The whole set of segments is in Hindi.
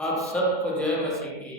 आप सबको जय मसीह की।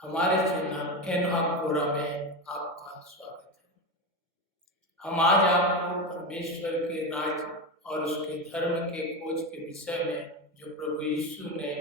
हमारे चैनल एनआकोरा में आपका स्वागत है। हम आज आपको परमेश्वर के राज और उसके धर्म के खोज के विषय में जो प्रभु यीशु ने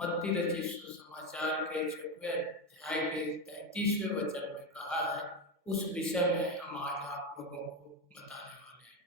मत्ती रचित सुसमाचार के 6वें अध्याय के 33वें वचन में कहा है, उस विषय में हम आज आप लोगों को बताने वाले हैं।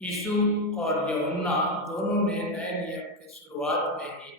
यीशु और यूहन्ना दोनों ने नए नियम के शुरुआत में ही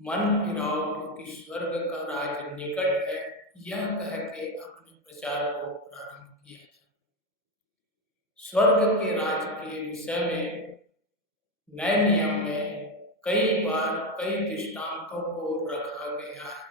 मन फिराओ क्योंकि स्वर्ग का राज निकट है, यह कह के अपने प्रचार को प्रारंभ किया था। स्वर्ग के राज के विषय में नए नियम में कई बार कई दृष्टांतों को रखा गया है,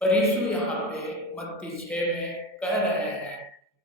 पर यीशु यहाँ पे मत्ती 6 में कह रहे हैं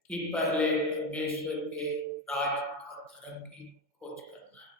कि पहले परमेश्वर के राज और धर्म की खोज करना है।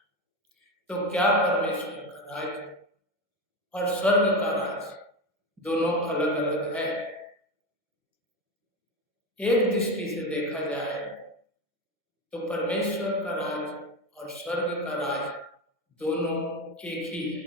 तो क्या परमेश्वर का राज और स्वर्ग का राज दोनों अलग अलग है? एक दृष्टि से देखा जाए तो परमेश्वर का राज और स्वर्ग का राज दोनों एक ही है,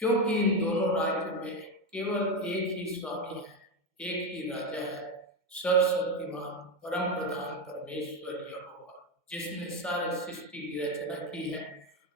क्योंकि इन दोनों राज्यों में केवल एक ही स्वामी है, एक ही राजा है, सर्वशक्तिमान परम प्रधान परमेश्वर यहोवा, जिसने सारे सृष्टि की रचना की है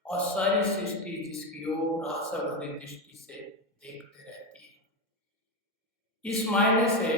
और सारी सृष्टि जिसकी ओर आशा भरी दृष्टि से देखते रहती है। इस मायने से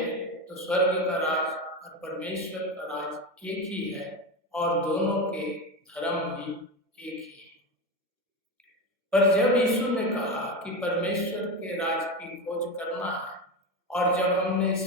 तो स्वर्ग का राज और परमेश्वर का राज एक ही है और दोनों के धर्म भी एक ही है। पर जब यीशु ने कहा कि परमेश्वर के राज की खोज करना है और जब हमने इस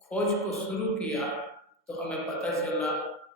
खोज को शुरू किया तो हमें पता चला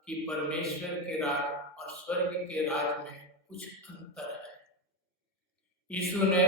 कि परमेश्वर के राज और स्वर्ग के राज में कुछ अंतर है। यीशु ने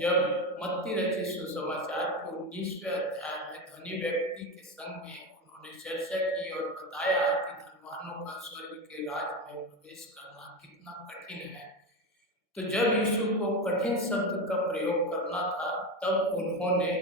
जब मत्ती रचित सुसमाचार के 19वें अध्याय में धनी व्यक्ति के संग में उन्होंने चर्चा की और बताया कि धनवानों का स्वर्ग के राज में प्रवेश करना कितना कठिन है, तो जब यीशु को कठिन शब्द का प्रयोग करना था तब उन्होंने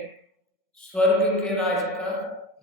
स्वर्ग के राज का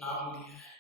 नाम लिया है,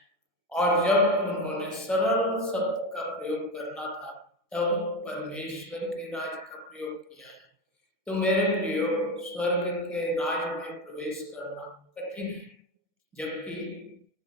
और जब उन्होंने सरल शब्द का प्रयोग करना था तब परमेश्वर के राज का प्रयोग किया है। तो मेरे प्रियो, स्वर्ग के राज में प्रवेश करना कठिन है, जबकि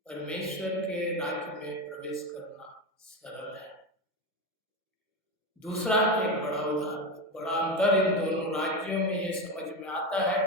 परमेश्वर के राज्य में प्रवेश करना सरल है। दूसरा एक बड़ा अंतर इन दोनों राज्यों में ये समझ में आता है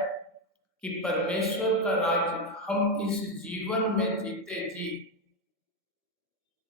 कि परमेश्वर का राज्य हम इस जीवन में जीते जी,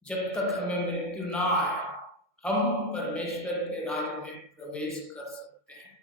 जब तक हमें मृत्यु ना आए, हम परमेश्वर के राज में प्रवेश कर सकते हैं,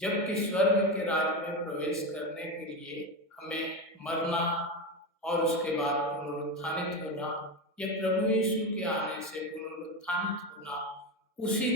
जबकि स्वर्ग के राज में प्रवेश करने के लिए हमें मरना और उसके बाद पुनरुत्थानित होना या प्रभु यीशु के आने से पुनरुत्थानित होना, उसी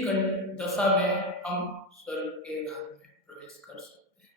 दशा में हम स्वर्ग के राज में प्रवेश कर सकते हैं।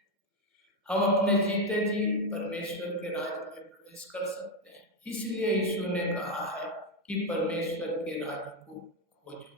हम अपने जीते जी परमेश्वर के राज में प्रवेश कर सकते हैं। इसलिए यीशु ने कहा है कि परमेश्वर के राज्य को खोजो।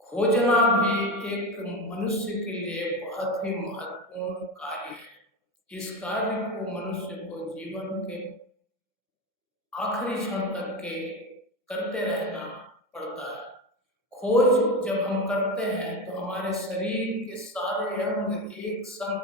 खोजना भी एक मनुष्य के लिए बहुत ही महत्वपूर्ण कार्य है। इस कार्य को मनुष्य को जीवन के आखिरी क्षण तक के करते रहना पड़ता है। खोज जब हम करते हैं तो हमारे शरीर के सारे अंग एक संग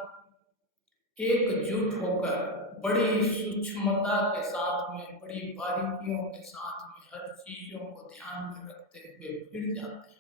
एकजुट होकर बड़ी सूक्ष्मता के साथ में, बड़ी बारीकियों के साथ में हर चीजों को ध्यान में रखते हुए भिड़ जाते हैं।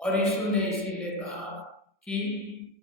और यीशु ने इसीलिए कहा कि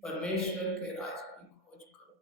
परमेश्वर के राज की खोज करो।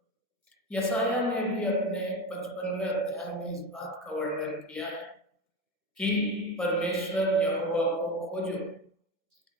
यशायाह ने भी अपने 55वें अध्याय में इस बात का वर्णन किया है कि परमेश्वर यहोवा को खोजो।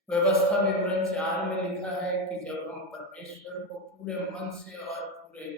व्यवस्था विवरण 4 में लिखा है कि जब हम परमेश्वर को पूरे मन से और पूरे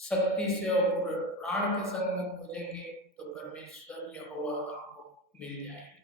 शक्ति से और पूरे प्राण के संग में खोजेंगे तो परमेश्वर यहोवा हमको मिल जाएंगे।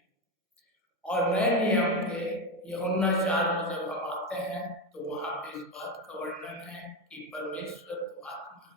और नए नियम के यूहन्ना 4 में जब हम आते हैं तो वहाँ पे इस बात का वर्णन है कि परमेश्वर तो आत्मा है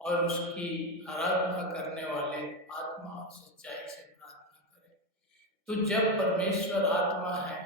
और उसकी आराधना करने वाले आत्मा और सच्चाई से प्रार्थना करें। तो जब परमेश्वर आत्मा है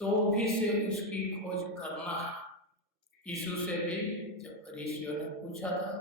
तो भी से उसकी खोज करना है। यीशु से भी जब फरीसियों ने पूछा था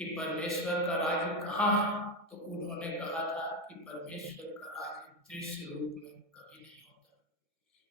कि परमेश्वर का राज्य कहाँ है, तो उन्होंने कहा था कि परमेश्वर का राज्य दृश्य रूप में कभी नहीं होता।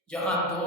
जहाँ दो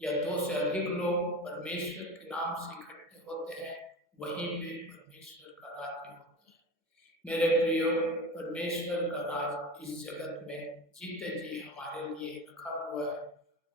या 2 से अधिक लोग परमेश्वर के नाम से इकट्ठे होते हैं, वहीं पे परमेश्वर का राज्य होता है। मेरे प्रियो, परमेश्वर का राज इस जगत में जीते जी हमारे लिए रखा हुआ है।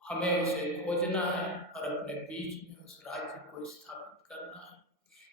हमें उसे खोजना है और अपने बीच में उस राज्य को स्थापित करना है।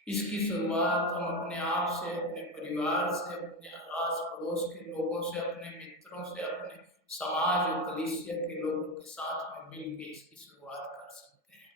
इसकी शुरुआत हम अपने आप से, अपने परिवार से, अपने आस पड़ोस के लोगों से, अपने मित्रों से, अपने समाज और कलीसिया के लोगों के साथ में मिलकर इसकी शुरुआत कर सकते हैं।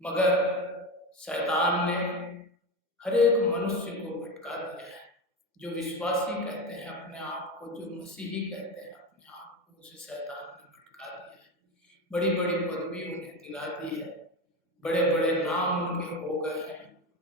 मगर शैतान ने हर एक मनुष्य को भटका दिया है। जो विश्वासी कहते हैं अपने आप को, जो मसीही कहते हैं अपने आप को, उसे शैतान ने भटका दिया है। बड़ी बड़ी पदवी उन्हें दिला दी है, बड़े बड़े नाम उनके हो गए हैं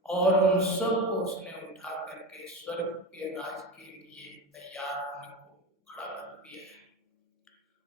और उन सब को उसने उठा करके स्वर्ग के राज के लिए तैयार होने को खड़ा कर दिया है।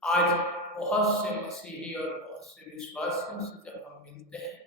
आज बहुत से मसीही और बहुत से विश्वासियों से जब हम मिलते हैं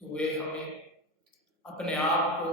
तो वे हमें अपने आप को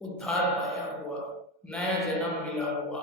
उद्धार पाया हुआ, नया जन्म मिला हुआ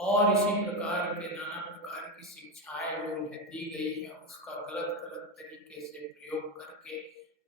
और इसी प्रकार के नाना प्रकार की शिक्षाएं जो उन्हें दी गई हैं उसका गलत गलत तरीके से प्रयोग करके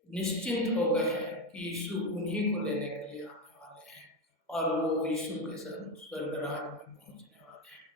निश्चिंत हो गए हैं कि यीशु उन्हीं को लेने के लिए आने वाले हैं और वो यीशु के संग स्वर्ग राज में पहुंचने वाले हैं।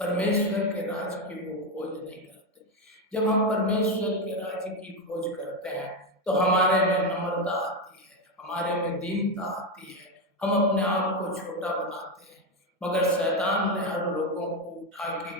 परमेश्वर के राज की वो खोज नहीं करते। जब हम परमेश्वर के राज की खोज करते हैं तो हमारे में नम्रता आती है, हमारे में दीनता आती है, हम अपने आप को छोटा बनाते हैं। मगर शैतान ने हर लोगों को उठा के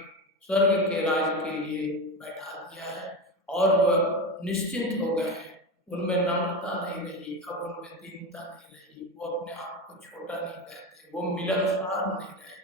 स्वर्ग के राज के लिए बैठा दिया है और वह निश्चिंत हो गए हैं। उनमें नम्रता नहीं रही, अब उनमें दीनता नहीं रही, वो अपने आप को छोटा नहीं कहते, वो मिलनसार नहीं रहे।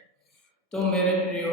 तो मेरे प्रियो,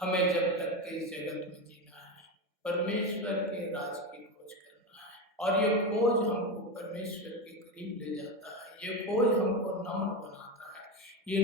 हमें जब तक के इस जगत में जीना है, परमेश्वर के राज की खोज करना है और ये खोज हमको परमेश्वर के करीब ले जाता है, ये खोज हमको नम्र बनाता है, ये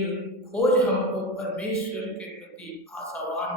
खोज हमको परमेश्वर के प्रति आशावान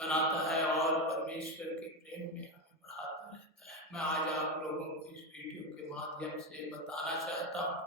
बनाता है और परमेश्वर के प्रेम में हमें बढ़ाता रहता है। मैं आज आप लोगों को इस वीडियो के माध्यम से बताना चाहता हूँ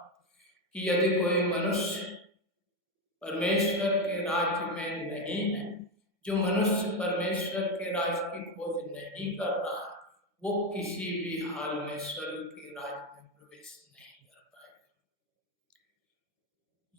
कि यदि कोई मनुष्य परमेश्वर के राज्य में नहीं है, जो मनुष्य परमेश्वर के राज्य की खोज नहीं कर रहा है, वो किसी भी हाल में स्वर्ग के राज्य में प्रवेश नहीं कर पाएगा।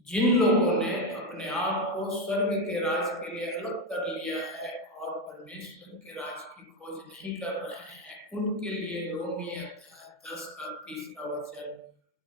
जिन लोगों ने अपने आप को स्वर्ग के राज के लिए अलग कर लिया है और परमेश्वर के राज की खोज नहीं कर रहे हैं, उनके लिए रोमी अध्याय 10 का 3रा वचन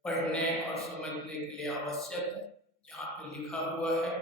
पढ़ने और समझने के लिए आवश्यक है, जहाँ पे लिखा हुआ है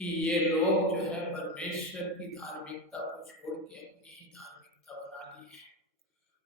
कि ये लोग जो है परमेश्वर की धार्मिकता को छोड़ के अपनी ही धार्मिकता बना ली है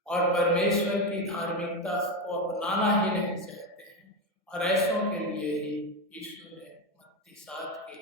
और परमेश्वर की धार्मिकता को अपनाना ही नहीं चाहते हैं। और ऐसों के लिए ही यीशु ने मत्ती 7 के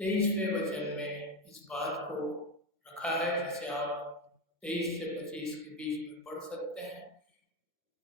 23वें वचन में इस बात को रखा है, जिसे आप 23 से 25 के बीच में पढ़ सकते हैं।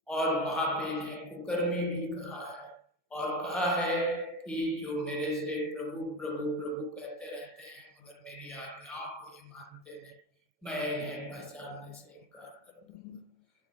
और वहाँ पे इन्हें कुकर्मी भी कहा है और कहा है कि जो मेरे से प्रभु प्रभु प्रभु कहते रहते हैं मगर मेरी आज्ञाओं को ये मानते नहीं, मैं इन्हें पहचानने से इनकार कर दूंगा।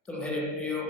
तो मेरे प्रियो,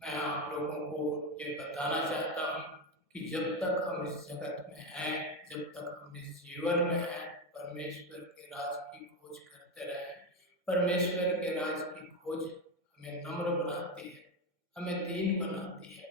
मैं आप लोगों को ये बताना चाहता हूँ कि जब तक हम इस जगत में हैं, जब तक हम इस जीवन में हैं, परमेश्वर के राज की खोज करते रहें। परमेश्वर के राज की खोज हमें नम्र बनाती है, हमें दीन बनाती है,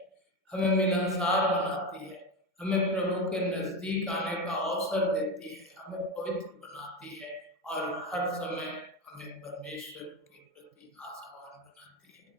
हमें मिलनसार बनाती है, हमें प्रभु के नजदीक आने का अवसर देती है, हमें पवित्र बनाती है और हर समय हमें परमेश्वर के प्रति आशावान बनाती है।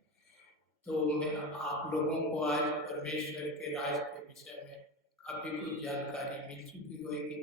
तो मैं आप लोगों को आज परमेश्वर के राज के विषय में काफी कुछ जानकारी मिल चुकी होगी।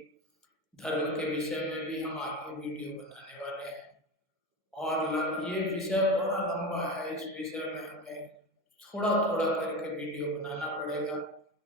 धर्म के विषय में भी हम आगे वीडियो बनाने वाले हैं और ये विषय बड़ा लंबा है, इस विषय में हमें थोड़ा थोड़ा करके वीडियो बनाना पड़ेगा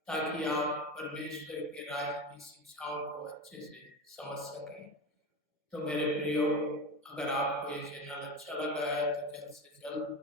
ताकि आप परमेश्वर के राज की शिक्षाओं को अच्छे से समझ सकें। तो मेरे प्रियो, अगर आपको ये चैनल अच्छा लगा है तो जल्द से जल्द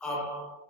आप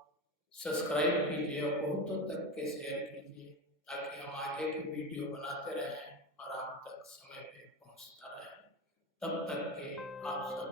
सब्सक्राइब कीजिए और बहुतों तक के शेयर कीजिए ताकि हम आगे की वीडियो बनाते रहें और आप तक समय पे पहुंचता रहे। तब तक के आप सब